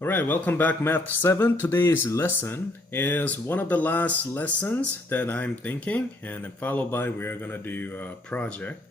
Alright, welcome back Math 7. Today's lesson is one of the last lessons that I'm thinking, and then followed by we are going to do a project.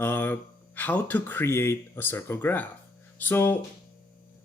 How to create a circle graph. So,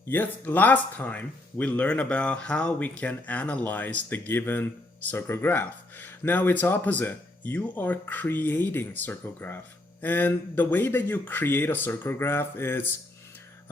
yes, last time we learned about how we can analyze the given circle graph. Now it's opposite. You are creating circle graph. And the way that you create a circle graph is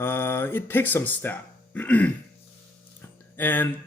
it takes some steps. And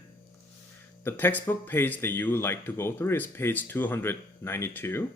the textbook page that you like to go through is page 292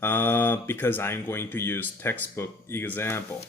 because I'm going to use textbook example.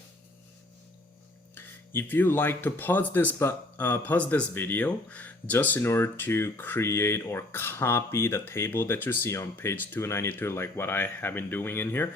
If you like to pause this video just in order to create or copy the table that you see on page 292 like what I have been doing in here,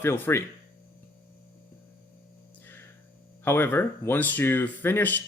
feel free. However, once you finish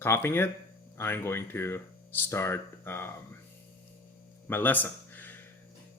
copying it, I'm going to start my lesson.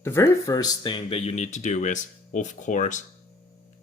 The very first thing that you need to do is, of course,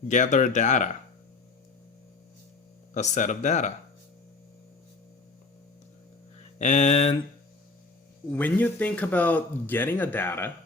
gather data, a set of data. And when you think about getting a data,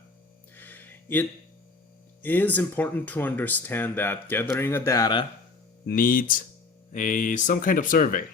it is important to understand that gathering a data needs some kind of survey.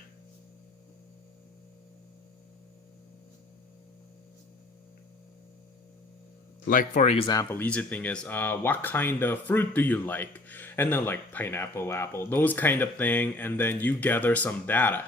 Like, for example, easy thing is, what kind of fruit do you like? And then like pineapple, apple, those kind of thing. And then you gather some data.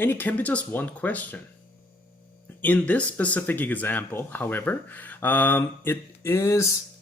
And it can be just one question. In this specific example, however, it is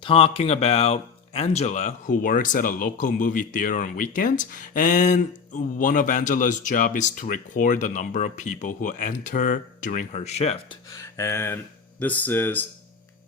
talking about Angela, who works at a local movie theater on weekends. And one of Angela's job is to record the number of people who enter during her shift. And this is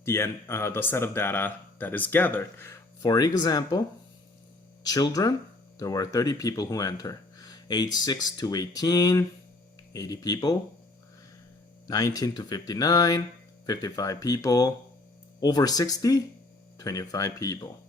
the set of data that is gathered. For example, children, there were 30 people who enter. Age 6 to 18, 80 people. 19 to 59, 55 people. Over 60, 25 people.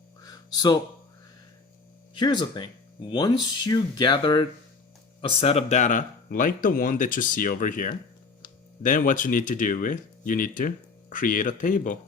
So here's the thing. Once you gather a set of data like the one that you see over here, then what you need to do is you need to create a table.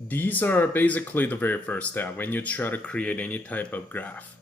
These are basically the very first step when you try to create any type of graph.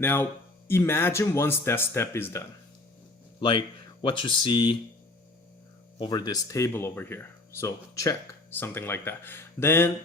Now, imagine once that step is done, like what you see over this table over here. So check, something like that. Then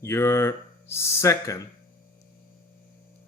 your second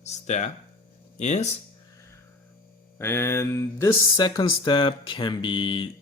step is, and this second step can be,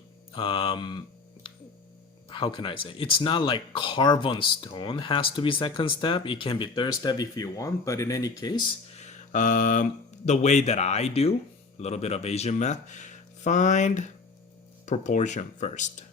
how can I say? It's not like carve on stone has to be second step. It can be third step if you want. But in any case, the way that I do, a little bit of Asian math, find proportion first.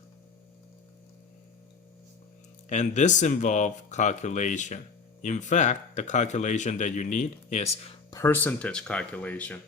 And this involves calculation. In fact, the calculation that you need is percentage calculation.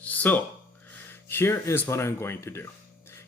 So, here is what I'm going to do.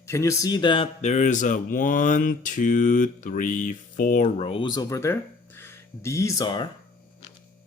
Can you see that there is a 1, 2, 3, 4 rows over there? These are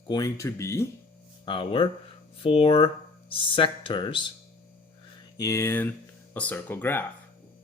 going to be our 4 sectors in a circle graph.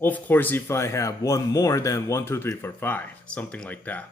Of course, if I have one more, then 1, 2, 3, 4, 5, something like that.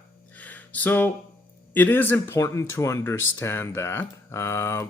So it is important to understand that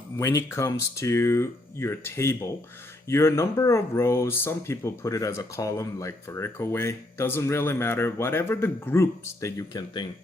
when it comes to your table, your number of rows, some people put it as a column like vertical way, doesn't really matter, whatever the groups that you can think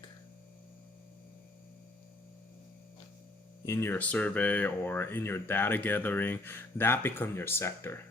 in your survey or in your data gathering, that become your sector.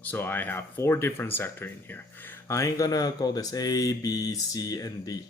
So I have 4 different sectors in here. I'm gonna call this A, B, C, and D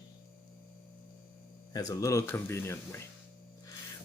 as a little convenient way.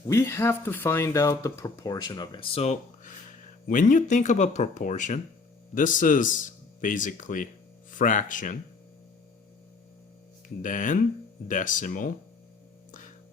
We have to find out the proportion of it. So when you think about proportion, this is basically fraction, then decimal,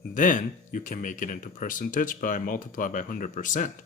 then you can make it into percentage by multiply by 100%.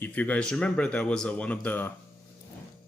If you guys remember, that was one of the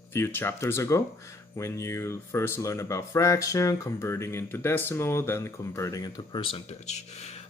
few chapters ago when you first learn about fraction, converting into decimal, then converting into percentage.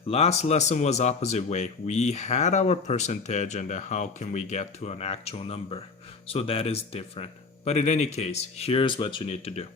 Last lesson was opposite way. We had our percentage and then how can we get to an actual number. So that is different. But in any case, here's what you need to do.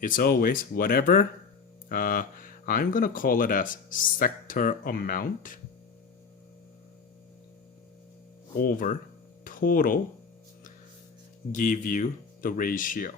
It's always whatever, I'm going to call it as sector amount over total give you the ratio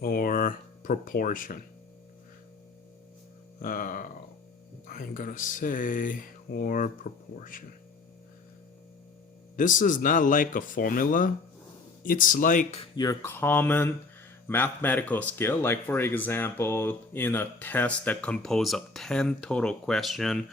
or proportion. I'm gonna say or proportion. This is not like a formula. It's like your common mathematical skill. Like for example, in a test that composed of 10 total question,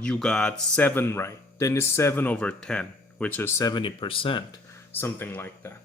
you got 7 right. Then it's 7 over 10, which is 70%, something like that.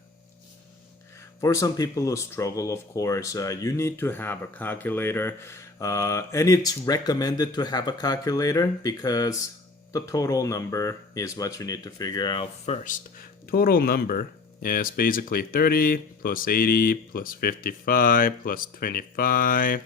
For some people who struggle, of course, you need to have a calculator. And it's recommended to have a calculator because the total number is what you need to figure out first. Total number is basically 30 plus 80 plus 55 plus 25.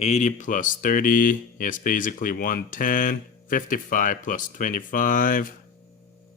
80 plus 30 is basically 110. 55 plus 25,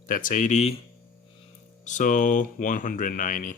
that's 80. So 190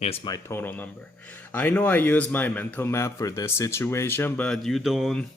is my total number. I know I use my mental map for this situation, but you don't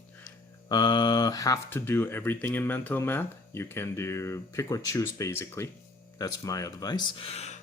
have to do everything in mental map. You can do pick or choose basically. That's my advice.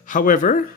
However,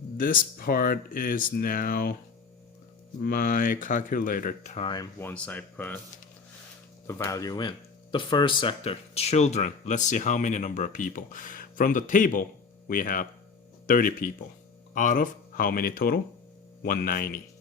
this part is now my calculator time once I put the value in. The first sector, children. Let's see how many number of people. From the table, we have 30 people. Out of how many total? 190.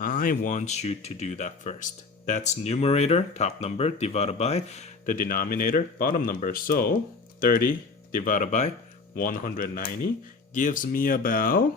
I want you to do that first. That's numerator, top number, divided by the denominator, bottom number. So 30 divided by 190 gives me about,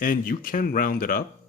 and you can round it up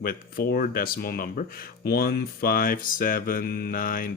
with 4 decimal number, 1579 ...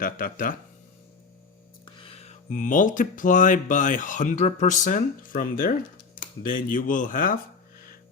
Multiply by 100% from there, then you will have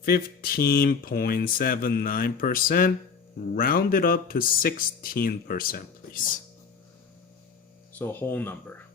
15.79%. Round it up to 16%, please. So whole number.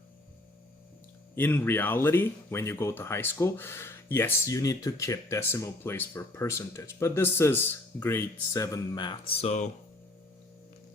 In reality, when you go to high school, yes, you need to keep decimal place for percentage, but this is grade 7 math, so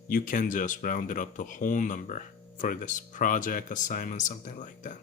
you can just round it up to whole number for this project, assignment, something like that.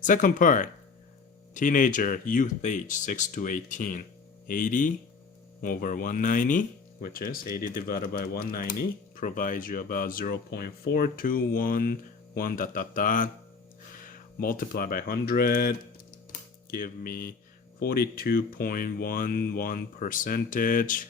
Second part, teenager, youth age, 6 to 18. 80 over 190, which is 80 divided by 190, provides you about 0.4211 ... Multiply by 100, give me 42.11%,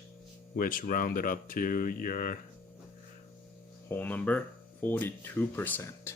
which rounded up to your whole number, 42%.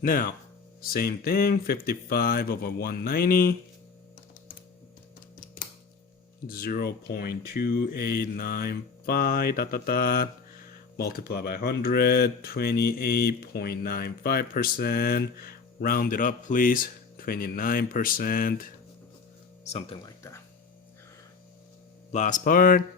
Now, same thing, 55 over 190, 0.2895, multiply by 100, 28.95%, round it up please, 29%, something like that. Last part,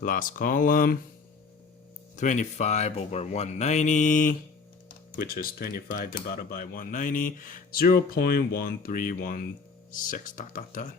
last column, 25 over 190, which is 25 divided by 190, 0.1316 ...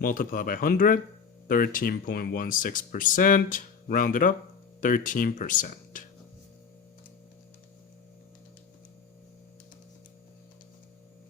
Multiply by 100, 13.16%, round it up, 13%.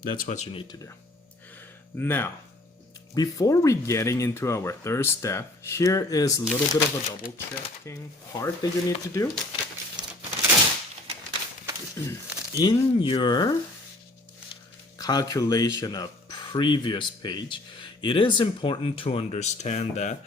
That's what you need to do. Now, before we getting into our third step, here is a little bit of a double checking part that you need to do. In your calculation of previous page, it is important to understand that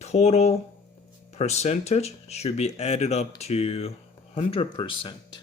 total percentage should be added up to 100%.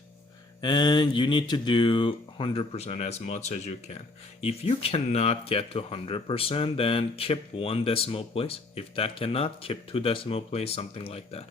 And you need to do 100% as much as you can. If you cannot get to 100%, then keep 1 decimal place. If that cannot, keep 2 decimal place, something like that.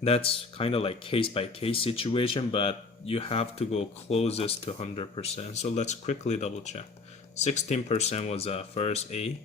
That's kind of like case by case situation, but you have to go closest to 100%. So let's quickly double check. 16% was first A,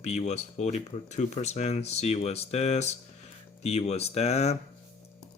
B was 42%, C was this, D was that.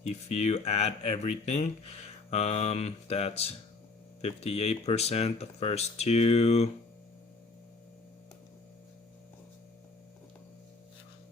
If you add everything, that's 58%, the first two,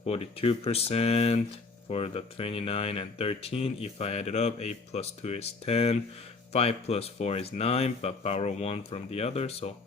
42% for the 29 and 13. If I add it up, 8 plus 2 is 10, 5 plus 4 is 9, but borrow 1 from the other, so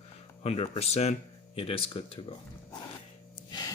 100%, it is good to go.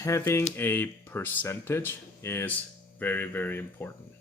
Having a percentage is very, very important.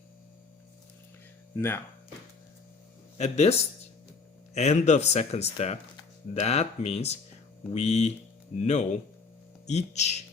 Now, at this end of second step, that means we know each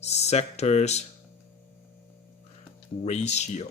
sector's ratio,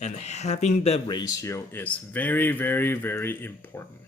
and having that ratio is very, very, very important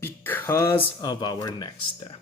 because of our next step,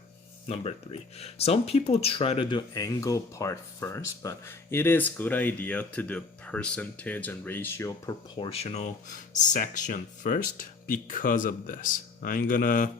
number 3. Some people try to do angle part first, but it is good idea to do percentage and ratio proportional section first because of this. I'm gonna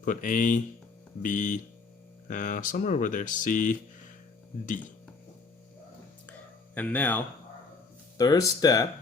put A, B, somewhere over there, C, D. And now, third step,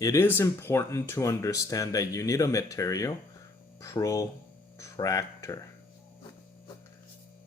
it is important to understand that you need a material, protractor.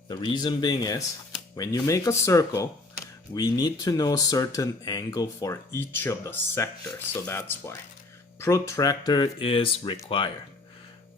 The reason being is, when you make a circle, we need to know certain angle for each of the sectors, so that's why. Protractor is required.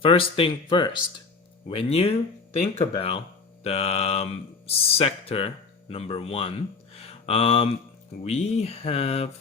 First thing first, when you think about the sector number 1, we have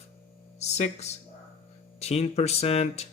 16%,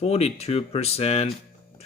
42%,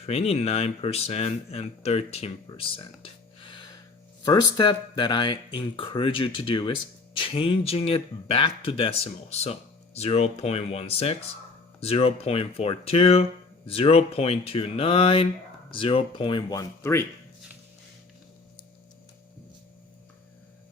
29%, and 13%. First step that I encourage you to do is changing it back to decimal. So 0.16, 0.42, 0.29, 0.13.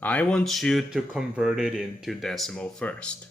I want you to convert it into decimal first.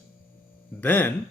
Then,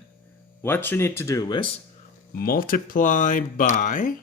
what you need to do is multiply by,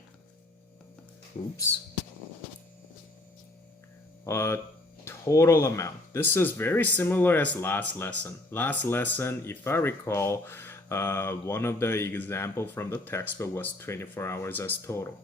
a total amount. This is very similar as last lesson. Last lesson, if I recall, one of the example from the textbook was 24 hours as total.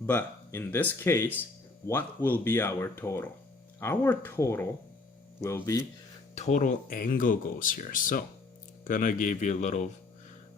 But in this case, what will be our total? Our total will be total angle goes here. So, gonna give you a little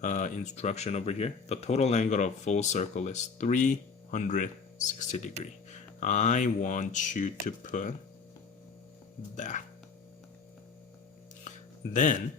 instruction over here. The total angle of full circle is 360 degrees. I want you to put that. Then,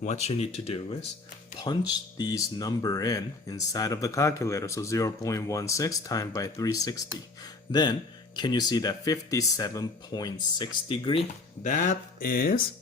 what you need to do is punch these number in inside of the calculator. So 0.16 times by 360. Then, can you see that 57.6 degree? That is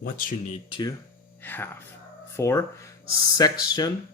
what you need to have for section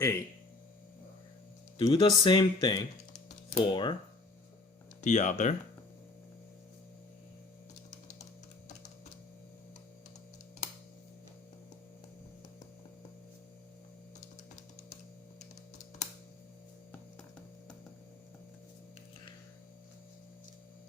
A. Do the same thing for the other.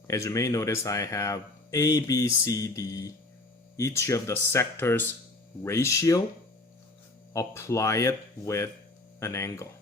As you may notice, I have A, B, C, D, each of the sectors ratio, apply it with an angle.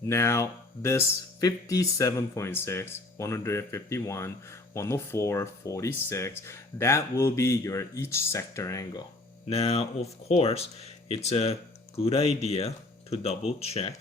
Now, this 57.6, 151, 104, 46, that will be your each sector angle. Now, of course, it's a good idea to double check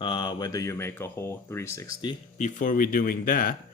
whether you make a whole 360. Before we're doing that,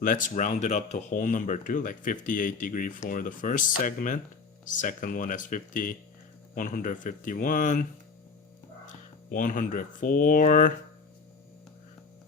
let's round it up to whole number 2, like 58 degree for the first segment. Second one is 151, 104,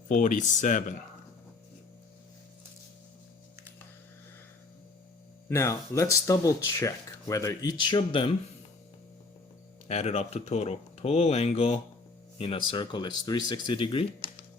47. Now, let's double check whether each of them added up to total. Total angle in a circle is 360 degree.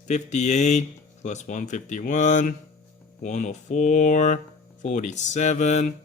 58 plus 151, 104, 47.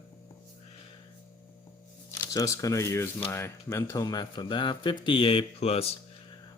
Just gonna use my mental math for that. 58 plus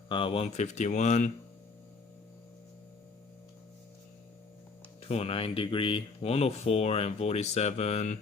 151, 209 degree, 104 and 47,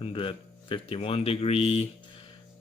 151 degree,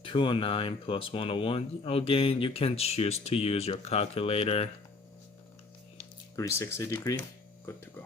209 plus 101. Again, you can choose to use your calculator. 360 degree, good to go.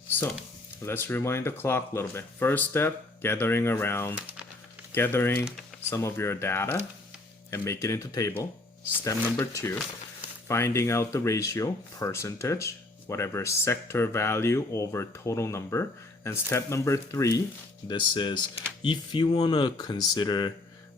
So let's rewind the clock a little bit. First step, gathering some of your data and make it into table. Step number 2, finding out the ratio, percentage, whatever sector value over total number. And step number 3, this is, if you want to consider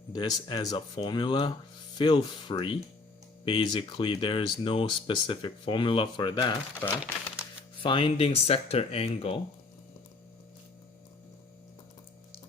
this as a formula, feel free. Basically, there is no specific formula for that, but finding sector angle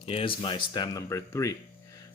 is my step number 3.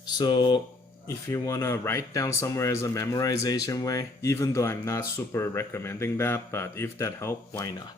So if you want to write down somewhere as a memorization way, even though I'm not super recommending that, but if that helps, why not?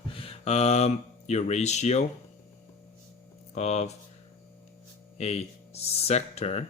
Your ratio of a sector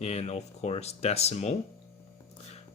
in, of course, decimal,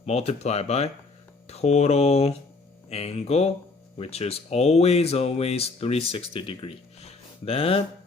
multiply by total angle, which is always 360 degree. That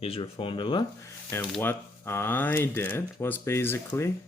is your formula. And what I did was basically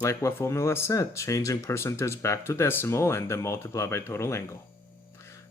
like what formula said, changing percentage back to decimal and then multiply by total angle.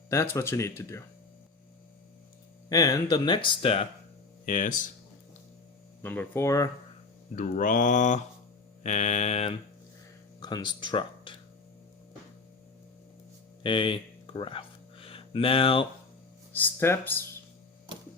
That's what you need to do. And the next step is number 4, draw and construct a graph. Now, steps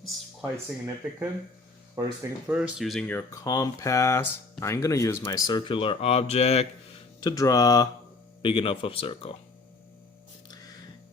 is quite significant. First thing first, using your compass, I'm gonna use my circular object to draw big enough of circle.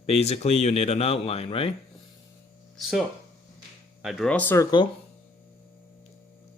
Basically, you need an outline, right? So, I draw a circle,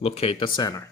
locate the center.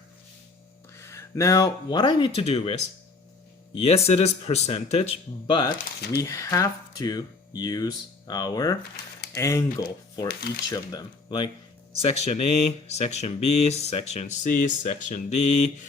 Now, what I need to do is, yes, it is percentage, but we have to use our angle for each of them. Like section A, section B, section C, section D.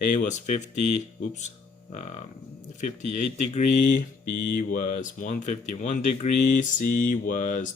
A was 58 degree, B was 151 degree, C was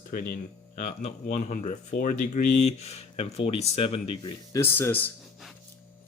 104 degree, and 47 degree. This is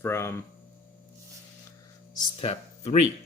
from step 3.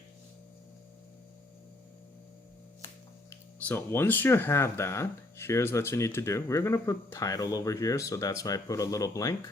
So once you have that, here's what you need to do. We're gonna put title over here, so that's why I put a little blank.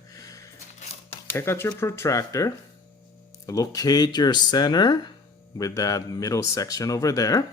Take out your protractor, locate your center with that middle section over there,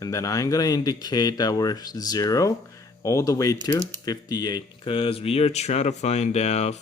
and then I'm gonna indicate our 0 all the way to 58, because we are trying to find out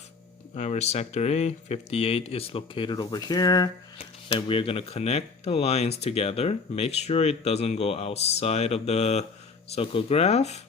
our sector A. 58 is located over here. Then we're gonna connect the lines together, make sure it doesn't go outside of the circle graph.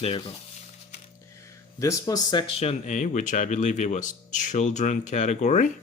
There you go. This was section A, which I believe it was children category.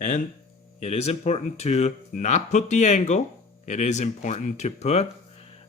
And it is important to not put the angle. It is important to put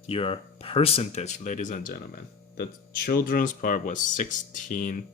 your percentage, ladies and gentlemen. The children's part was 16%,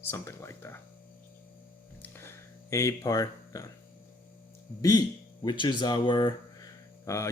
something like that. A part done. B, which is our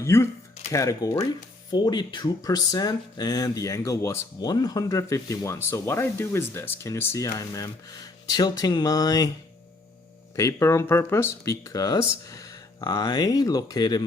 youth category, 42%, and the angle was 151. So what I do is this. Can you see I am tilting my paper on purpose? Because I located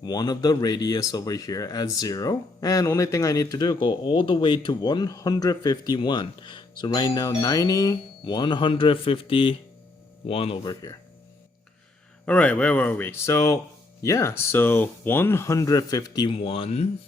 one of the radius over here at 0, and only thing I need to do, go all the way to 151. So right now 90, 151 over here. All right, where were we? So yeah, so 151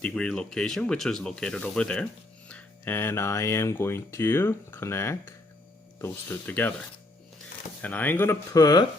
degree location, which is located over there, and I am going to connect those two together, and I'm gonna put,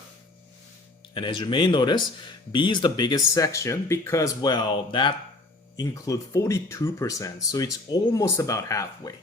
and as you may notice, B is the biggest section because, well, that includes 42%, so it's almost about halfway.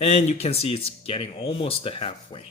And you can see it's getting almost to halfway.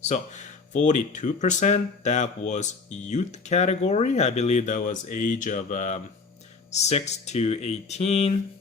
So 42%, that was youth category. I believe that was age of 6 to 18.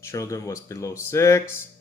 Children was below 6.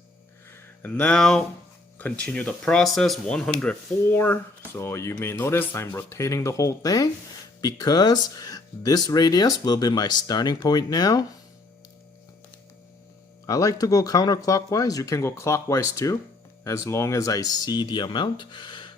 And now continue the process, 104. So you may notice I'm rotating the whole thing because this radius will be my starting point now. I like to go counterclockwise. You can go clockwise too, as long as I see the amount.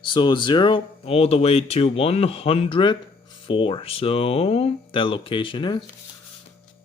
So 0 all the way to 104. So that location is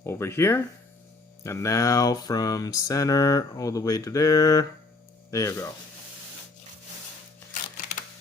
over here. And now from center all the way to there. There you go.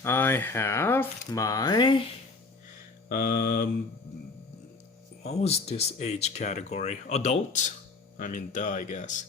I have my what was this age category? Adult? I mean, duh, I guess.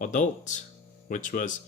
Adult, which was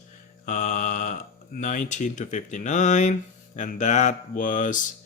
19 to 59, and that was,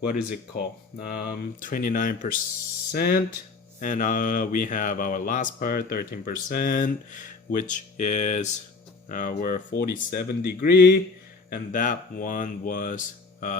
what is it called? 29%, and we have our last part, 13%, which is we're 47 degree, and that one was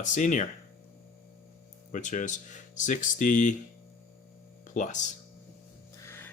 senior, which is 60 plus.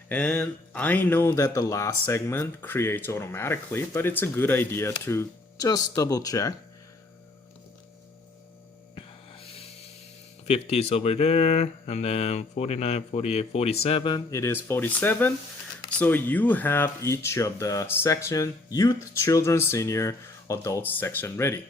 And I know that the last segment creates automatically, but it's a good idea to just double check. 50 is over there, and then 49, 48, 47. It is 47. So you have each of the section, youth, children, senior, adults section ready.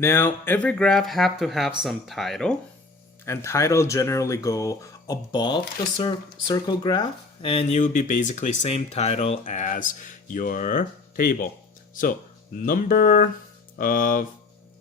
Now, every graph have to have some title, and title generally go above the circle graph, and you will be basically same title as your table. So, number of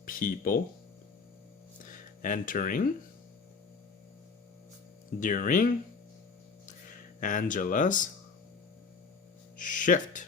people entering during Angela's shift.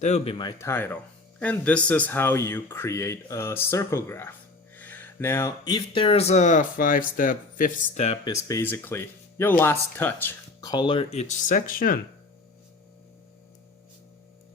That will be my title. And this is how you create a circle graph. Now, if there's a 5-step, 5th step is basically your last touch. Color each section,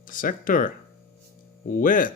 sector, with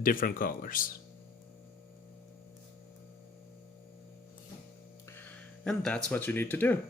different colors. And that's what you need to do.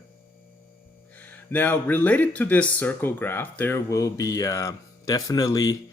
Now, related to this circle graph, there will be definitely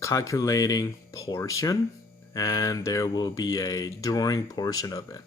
calculating portion, and there will be a drawing portion of it.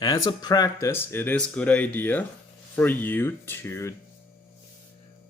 As a practice, it is good idea for you to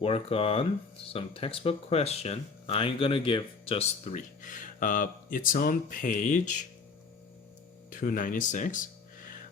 work on some textbook question. I'm gonna give just 3. It's on page 296.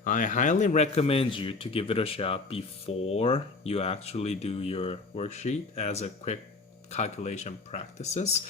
I highly recommend you to give it a shot before you actually do your worksheet as a quick calculation practices.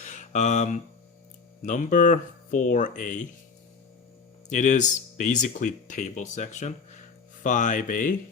Number 4A, it is basically table section. 5A,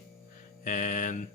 and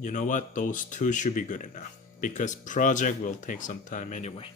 you know what? Those 2 should be good enough because project will take some time anyway.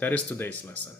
That is today's lesson.